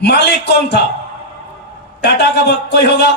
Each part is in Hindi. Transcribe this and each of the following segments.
मालिक कौन था? टाटा का कोई होगा?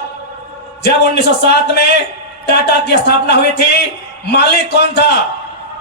जब 1907 में टाटा की स्थापना हुई थी, मालिक कौन था?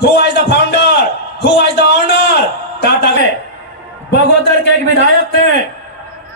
Who was the founder? Who was the owner? Tata के। बगोदर के एक विधायक थे,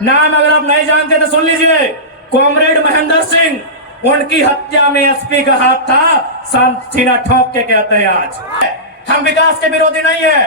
नाम अगर आप नहीं जानते तो सुन लीजिए, कॉमरेड महेंद्र सिंह। उनकी हत्या में एसपी का हाथ था, सीना ठोक के कहते हैं आज। हम विकास के विरोधी नहीं है।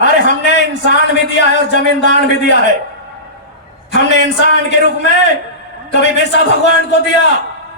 अरे हमने इंसान भी दिया है और जमींदार भी दिया है। हमने इंसान के रूप में कभी बिरसा भगवान को दिया,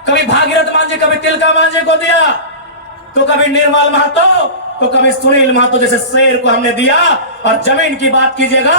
कभी भागीरथ मांझी, कभी तिलका मांझी को दिया, तो कभी निर्मल महतो, तो कभी सुनील महतो जैसे शेर को हमने दिया। और जमीन की बात कीजिएगा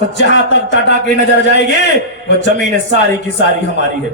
तो जहां तक टाटा की नजर जाएगी वो जमीन सारी की सारी हमारी है।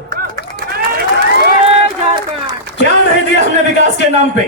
क्या नहीं दिया हमने विकास के नाम पे?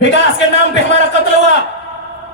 विकास के नाम पे हमारा कत्ल हुआ,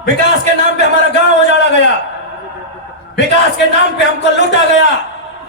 विकास के नाम पे हमारा गांव उजाड़ा गया, विकास के नाम पे हमको लूटा गया।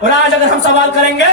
और आज अगर हम सवाल करेंगे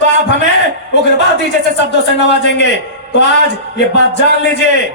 तो आप हमें उग्रवादी जैसे शब्दों से नवाजेंगे। तो आज ये बात जान लीजिए,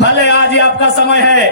भले आज ये आपका समय है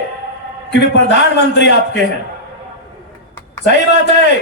क्योंकि प्रधानमंत्री आपके हैं। सही बात है,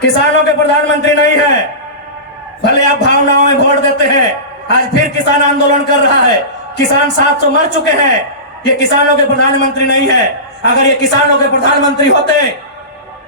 किसानों के प्रधानमंत्री नहीं है। भले आप भावनाओं में वोट देते हैं, आज फिर किसान आंदोलन कर रहा है। किसान 700 मर चुके हैं, ये किसानों के प्रधानमंत्री नहीं है। अगर ये किसानों के प्रधानमंत्री होते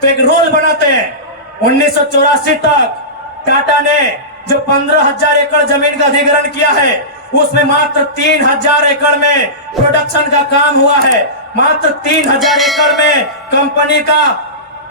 तो एक रूल बनाते हैं। 1984 तक टाटा ने जो 15,000 एकड़ जमीन का अधिग्रहण किया है, उसमें मात्र 3,000 एकड़ में प्रोडक्शन का काम हुआ है। मात्र 3,000 एकड़ में कंपनी का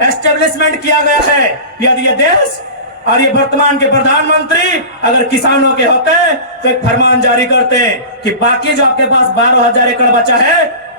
एस्टेब्लिशमेंट किया गया है। यदि ये देश और ये वर्तमान के प्रधानमंत्री अगर किसानों के होते तो एक फरमान जारी करते कि बाकी जो आपके पास 12,000 एकड़ बचा है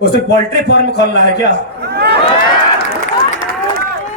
उसे पोल्ट्री फार्म खोलना है क्या?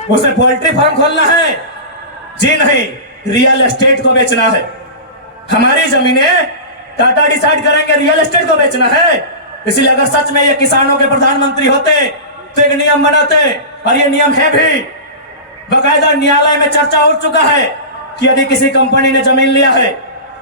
उसे पोल्ट्री फार्म खोलना है? जी नहीं, रियल एस्टेट को बेचना है। हमारी जमीनें टाटा डिसाइड करेंगे रियल एस्टेट को बेचना है। इसलिए अगर सच में ये किसानों के प्रधानमंत्री होते तो एक नियम बनाते, और ये नियम है भी, बकायदा न्यायालय में चर्चा हो चुका है कि यदि किसी कंपनी ने जमीन लिया है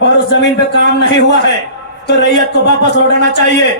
और उस जमीन पे काम नहीं हुआ है तो रैयत को वापस लौटाना चाहिए।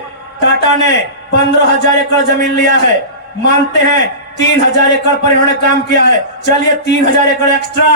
टाटा ने 15,000 एकड़ जमीन लिया है, मानते हैं 3,000 एकड़ पर इन्होंने काम किया है, चलिए 3,000 एकड़ एक्स्ट्रा,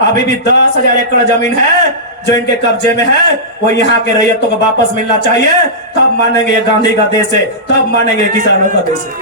अभी भी 10,000 एकड़ जमीन है जो इनके कब्जे में है, वो यहाँ के रैयतों को वापस मिलना चाहिए। तब मानेंगे ये गांधी का देश है, तब मानेंगे किसानों का देश है।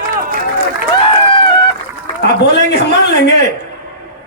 आप बोलेंगे हम मान लेंगे,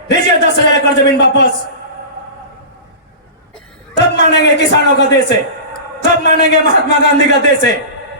दीजिए 10,000 एकड़ जमीन वापस, तब मानेंगे किसानों का देश है, तब मानेंगे महात्मा गांधी का देश है।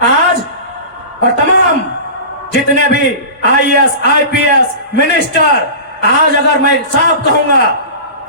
आज और तमाम जितने भी IAS, IPS मिनिस्टर, आज अगर मैं साफ कहूंगा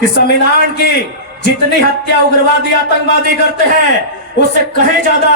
कि संविधान की जितनी हत्या उग्रवादी आतंकवादी करते हैं उससे कहीं ज्यादा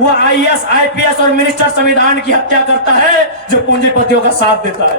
वो IAS, IPS और मिनिस्टर संविधान की हत्या करता है जो पूंजीपतियों का साथ देता है।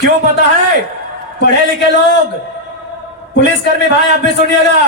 क्यों पता है? पढ़े लिखे लोग, पुलिसकर्मी भाई आप भी सुनिएगा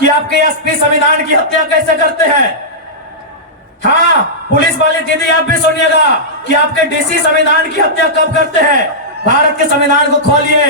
कि आपके SP संविधान की हत्या कैसे करते हैं। हाँ, पुलिस वाली दीदी आप भी सुनिएगा कि आपके DC संविधान की हत्या कब करते हैं। भारत के संविधान को खोलिए,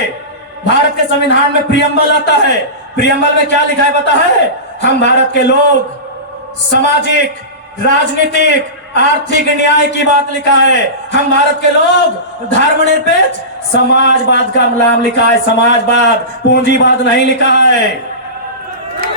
भारत के संविधान में प्रियम्बल आता है। प्रियम्बल में क्या लिखा है पता है? हम भारत के लोग सामाजिक, राजनीतिक, आर्थिक न्याय की बात लिखा है। हम भारत के लोग धर्मनिरपेक्ष समाजवाद का नाम लिखा है, समाजवाद, पूंजीवाद नहीं लिखा है,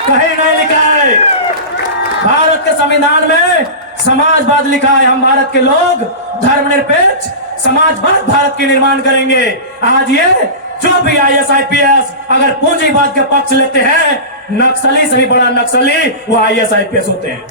कहीं नहीं लिखा है। भारत के संविधान में समाजवाद लिखा है। हम भारत के लोग धर्मनिरपेक्ष समाजवाद भारत के निर्माण करेंगे। आज ये जो भी IAS, IPS अगर पूंजीवाद के पक्ष लेते हैं, नक्सली से भी बड़ा नक्सली वो IAS, IPS होते हैं।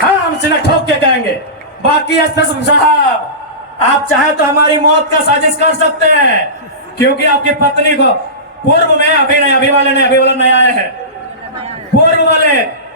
हम सीना ठोक के कहेंगे। बाकी SP साहब, आप चाहे तो हमारी मौत का साजिश कर सकते हैं, क्योंकि आपकी पत्नी को पूर्व में, अभी नहीं, अभी वाले नहीं, अभी वाले नए आए हैं, पूर्व वाले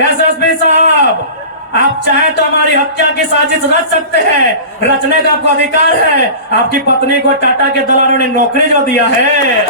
SSP साहब, आप चाहे तो हमारी हत्या की साजिश रच सकते हैं, रचने का आपको अधिकार है। आपकी पत्नी को टाटा के दलालों ने नौकरी जो दिया है,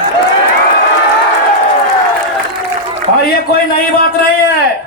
और ये कोई नई बात नहीं है।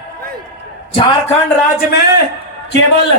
झारखंड राज्य में केवल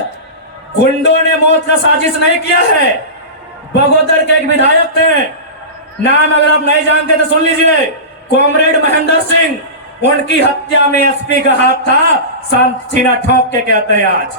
गुंडों ने मौत का साजिश नहीं किया है। बगोदर के एक विधायक थे, नाम अगर आप नहीं जानते तो सुन लीजिए, कॉमरेड महेंद्र सिंह। उनकी हत्या में SP का हाथ था, सीना ठोक के कहते हैं आज।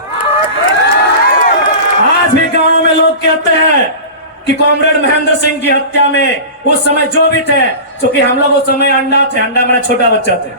फिर गांव में लोग कहते हैं कि कॉमरेड महेंद्र सिंह की हत्या में उस समय जो भी थे, क्योंकि हम लोग उस समय अंडा थे, अंडा मेरा छोटा बच्चा थे,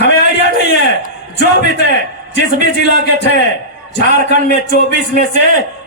हमें आइडिया नहीं है, जो भी थे, जिस भी जिला के थे, झारखंड में 24 में से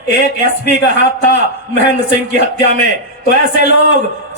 एक एसपी का हाथ था महेंद्र सिंह की हत्या में। तो ऐसे लोग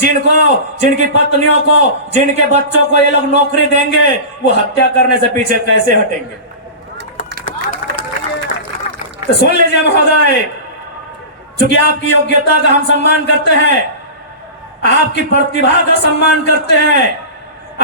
जिनकी पत्नियों को, जिनके बच्चों को ये लोग नौकरी देंगे, वो हत्या करने से पीछे कैसे हटेंगे? तो सुन लीजिए महोदय, क्योंकि आपकी योग्यता का हम सम्मान करते हैं, आपकी प्रतिभा का सम्मान करते हैं,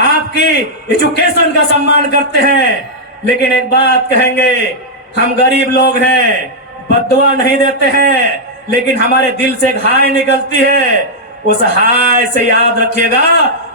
आपकी एजुकेशन का सम्मान करते हैं, लेकिन एक बात कहेंगे, हम गरीब लोग हैं, बद्दुआ नहीं देते हैं, लेकिन हमारे दिल से एक हाय निकलती है, उस हाय से याद रखिएगा,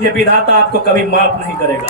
ये विधाता आपको कभी माफ नहीं करेगा।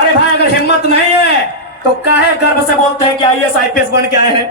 अरे भाई, अगर हिम्मत नहीं है तो काहे गर्व से बोलते हैं कि IAS IPS बन के आए हैं?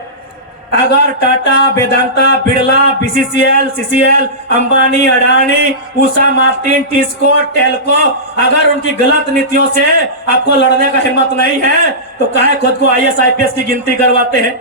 अगर Tata, Vedanta, Birla, BCCL, CCL, Ambani, Adani, Usha Martin, TISCO, Telco, अगर उनकी गलत नीतियों से आपको लड़ने का हिम्मत नहीं है तो काहे खुद को IAS IPS की गिनती करवाते हैं?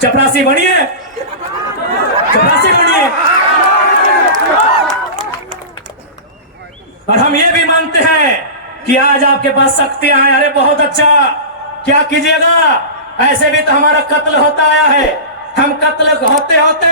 चपरासी बनिए, चपरासी बनिए। और हम ये भी मानते हैं कि आज आपके पास शक्तियां हैं। अरे बहुत अच्छा, क्या कीजिएगा? ऐसे भी तो हमारा कत्ल होता आया है, हम कत्ल होते होते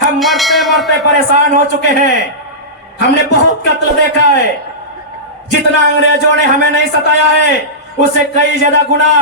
हम मरते मरते परेशान हो चुके हैं। हमने बहुत कत्ल देखा है, जितना अंग्रेजों ने हमें नहीं सताया है उससे कई ज्यादा गुना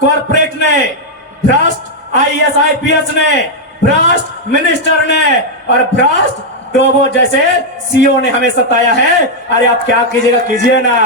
कॉर्पोरेट ने, भ्रष्ट IAS IPS ने, भ्रष्ट मिनिस्टर ने और भ्रष्ट डोबो जैसे CEO ने हमें सताया है। अरे आप क्या कीजिएगा, कीजिए ना।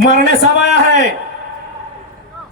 मरने सब आया है,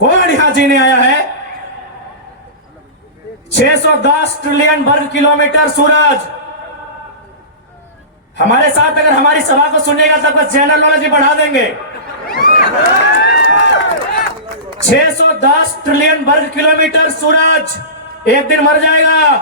कौन यहां जीने आया है? 610 ट्रिलियन वर्ग किलोमीटर सूरज। हमारे साथ अगर हमारी सभा को सुनिएगा तब बस जनरल नॉलेज भी बढ़ा देंगे। 610 ट्रिलियन वर्ग किलोमीटर सूरज एक दिन मर जाएगा।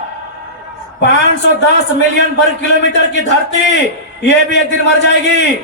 510 मिलियन वर्ग किलोमीटर की धरती, ये भी एक दिन मर जाएगी।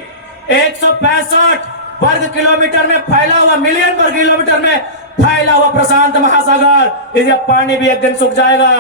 165 वर्ग किलोमीटर में फैला हुआ, मिलियन वर्ग किलोमीटर में फैला हुआ प्रशांत महासागर, इसका पानी भी एक दिन सूख जाएगा।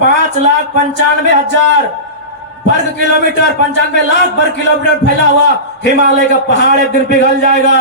5,95,000 वर्ग किलोमीटर, 95 लाख वर्ग किलोमीटर फैला हुआ हिमालय का पहाड़ एक दिन पिघल जाएगा।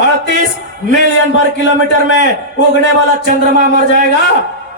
38 मिलियन वर्ग किलोमीटर में उगने वाला चंद्रमा मर जाएगा।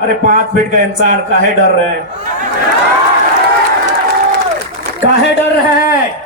अरे 5 फीट का इंसान काहे डर रहे हैं? काहे डर रहे हैं?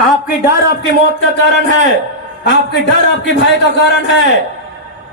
आपकी डर आपकी मौत का कारण है, आपकी डर आपकी भय का कारण है।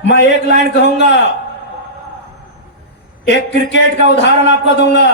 मैं एक लाइन कहूंगा, एक क्रिकेट का उदाहरण आपको दूंगा।